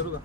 करू का?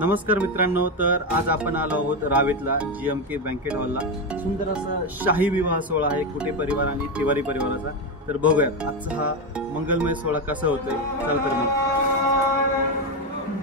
नमस्कार मित्रांनो, तर आज आपण आलो आहोत रावेतला GMK बँकेट हॉलला. सुंदर असा शाही विवाह सोहळा आहे कुटे परिवार आणि तिवारी परिवाराचा. तर बघूयात आजचा हा मंगलमय सोहळा कसा होतोय. चल तर मग.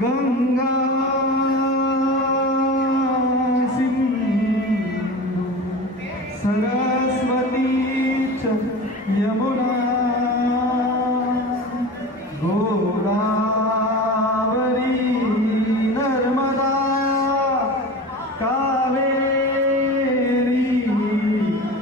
गंगा सरस्वती यमुना गोदावरी नर्मदा कावेरी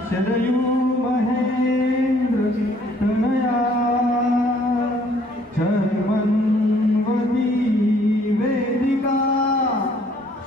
शरयू महेंद्र तनया चर्मन्वती वेदिका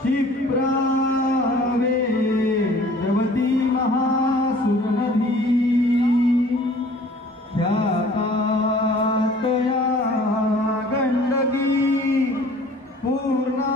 क्षिप्रा वेदवती महासुरनदी ख्यातातया गंडकी पूर्णा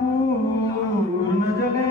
पूर्णजले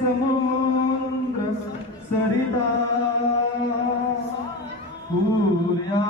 समुद्र सरिता पूर्या